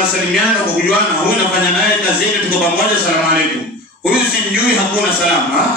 tunasalimiana kwa kujuana, huyu nafanya naye kazini tuko pamoja, salamu alaykum. Huyu simjui, hakuna salamu.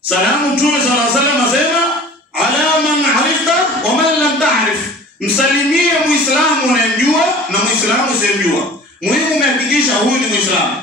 Salamu Mtume sallallahu alaihi wasallam asema ala man arifta wa man lam ta'rif. Msalimie Muislamu unayemjua na Muislamu usiyemjua. Muhimu umehakikisha huyu ni Muislamu.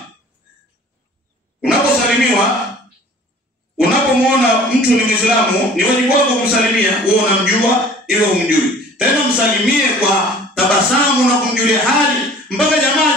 Unaposalimiwa, unapomwona mtu ni Muislamu, ni wajibu wako kumsalimia, wewe unamjua iwe humjui. Tena msalimie kwa tabasamu na kumjulia hali mpaka jamaa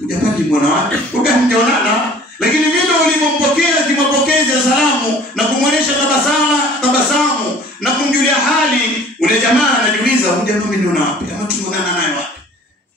hujapati mwana wake, ukamjonana, lakini vile ulivyompokea kimapokezi ya salamu na kumwonyesha tabasamu na kumjulia hali, ule jamaa anajiuliza huyu jamaa mimi ndo wapi ama tumeonana naye wapi.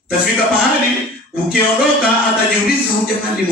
Tafika pahali ukiondoka atajiuliza huyu jamaa ni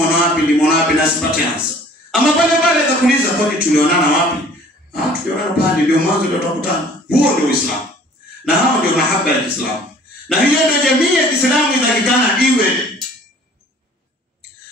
mwana wapi na asipate answer. Ama pale atakuuliza kwani tulionana wapi? Tulionana pale ndio mwanzo ndio tutakutana. Huo ndio Uislamu. Na hao ndio mahaba ya Kiislamu. Na hiyo ndio jamii ya Kiislamu inatakikana iwe.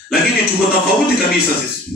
Lakini tuko tofauti kabisa sisi.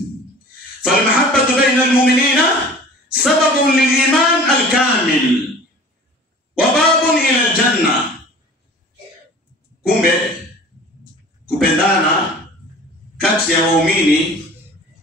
Falmahabbatu baina almu'minina sababun liliman alkamil wa babun ila aljanna. Kumbe kupendana kati ya waumini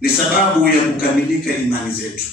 ni sababu ya kukamilika imani zetu.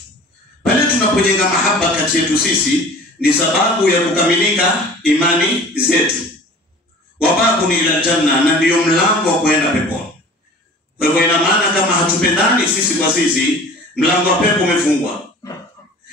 Pale tunapojenga mahaba kati yetu sisi ni sababu ya kukamilika imani zetu. Wababu ni ila janna, na ndio mlango wa kwenda peponi. Kwa hivyo ina maana kama hatupendani sisi kwa sisi, mlango wa pepo umefungwa.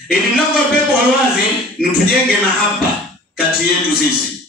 Ili mlango wa pepo wazi ni tujenge mahaba kati yetu sisi.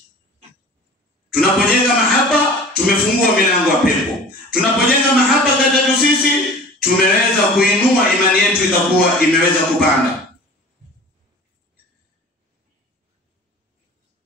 Tunapojenga mahaba tumefungua milango ya pepo. Tunapojenga mahaba kati yetu sisi tumeweza kuinua imani yetu, itakuwa imeweza kupanda.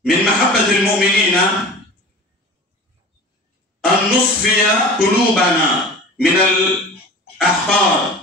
Min mahabbati almu'minina an nusfiya qulubana min al-ahbar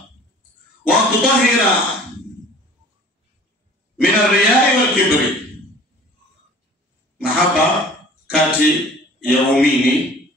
wa tutahhira min ar-riya'i wal-kibri. Mahaba kati ya waumini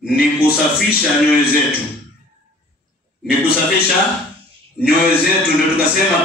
ni kusafisha nyoyo zetu. Ni kusafisha nyoyo zetu, ndio tukasema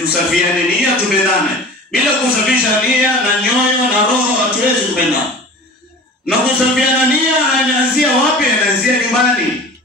tusafiane nia tupendane. Bila kusafisha nia na nyoyo na roho hatuwezi kupendana. Na kusafiana nia anaanzia wapi? Anaanzia nyumbani.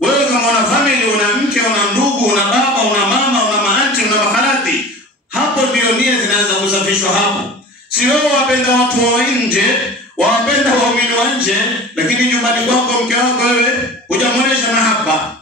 Wewe kama una family, una mke, una ndugu, una baba, una mama, una maanti, una maharati, hapo ndio nia zinaanza kusafishwa hapo. Si wewe wapenda watu wa nje, wapenda waumini wa nje, lakini nyumbani kwako mke wako wewe hujamuonesha mahaba.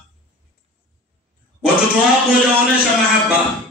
Watoto wako hujaonesha mahaba.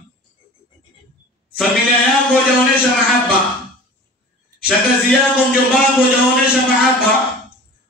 Familia yako hujaonesha mahaba. Shangazi yako, mjomba wako hujaonesha mahaba.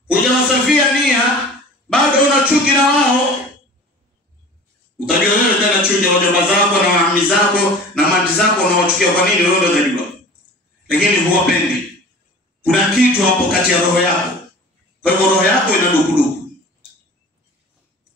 Hujawasafia nia, bado una chuki na wao. Utajua wewe tena chuki na wajomba zako na mami zako na mati zako unawachukia kwa nini wewe ndio unajua. Lakini huwapendi. Kuna kitu hapo kati ya roho yako. Kwa hivyo roho yako ina dukuduku.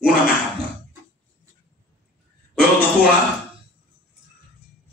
Una mahaba. Wewe utakuwa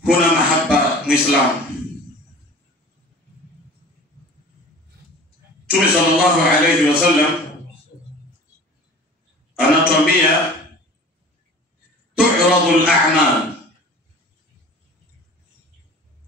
huna mahaba Muislamu. Mtume sallallahu alayhi wasallam anatuambia tu'radu al-a'mal.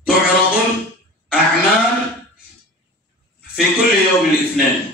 Tu'radu al-a'mal fi kulli yawm al-ithnain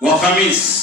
wa khamis.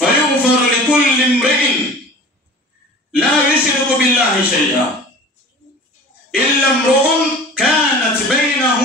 فيغفر لكل امرئ لا يشرك بالله شيئا إلا امرؤ كانت بينه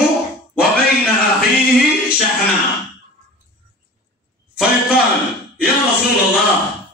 وبين أخيه شحناء. فيقال يا رسول الله،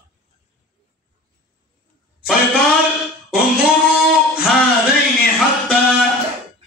فيقال انظروا هذين حتى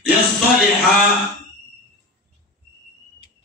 يصطلحا.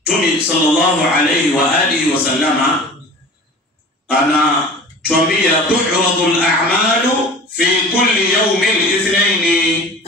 تمي صلى الله عليه وآله وسلم أنا توambia tu'radu al-a'malu fi kulli yawm al-ithnain.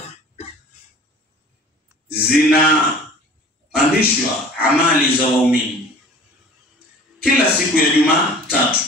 Zinaandishwa amali za waumini kila siku ya Jumatatu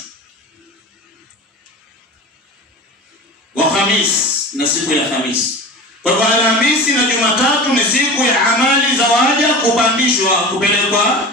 wa Khamis, na siku ya Khamis. Kwa hivyo Alhamisi na Jumatatu ni siku ya amali za waja kupandishwa kupelekwa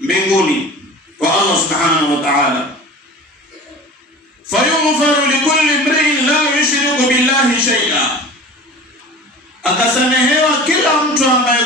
mbinguni kwa Allah subhanahu wa ta'ala. فيغفر لكل امرئ لا يشرك بالله شيئا. Akasamehewa kila mtu ambaye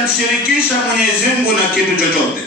hajamshirikisha Mwenyezi Mungu na kitu chochote.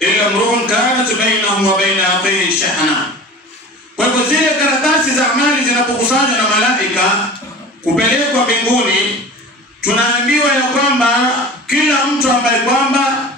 Illa mruun kanat bainahu wa baina akhihi shahna. Kwa hivyo zile karatasi za amali zinapokusanywa na malaika kupelekwa mbinguni, tunaambiwa ya kwamba kila mtu ambaye kwamba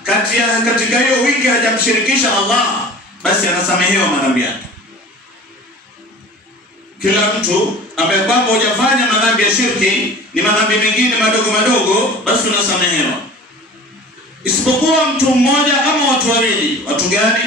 katika hiyo wiki hajamshirikisha Allah, basi anasamehewa madhambi yake. Kila mtu ambaye kwamba hujafanya madhambi ya shirki, ni madhambi mengine madogo madogo, basi unasamehewa. Isipokuwa mtu mmoja ama watu wawili. Watu gani?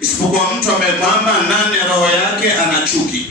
Isipokuwa mtu ambaye kwamba ndani ya roho yake ana chuki.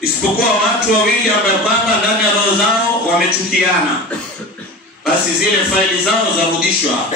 Isipokuwa watu wawili ambaye kwamba ndani ya roho zao wamechukiana, basi zile faili zao zarudishwa.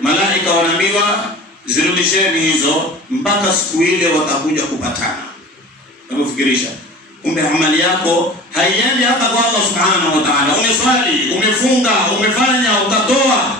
Malaika wanaambiwa zirudisheni hizo mpaka siku ile watakuja kupatana. Unafikirisha, kumbe amali yako haiendi hata kwa Allah subhanahu wa ta'ala. Umeswali, umefunga, umefanya, utatoa,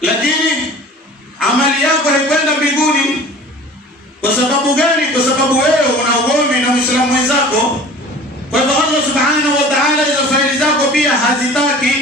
lakini amali yako haikwenda mbinguni. Kwa sababu gani? Kwa sababu wewe una ugomvi na Muislamu wenzako. Kwa hivyo Allah subhanahu wa ta'ala hizo faili zako pia hazitaki.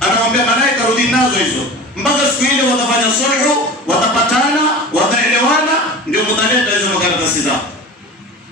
Anawaambia malaika rudi nazo hizo mpaka siku ile watafanya sulhu, watapatana, wataelewana, ndio mtaleta hizo makaratasi zao.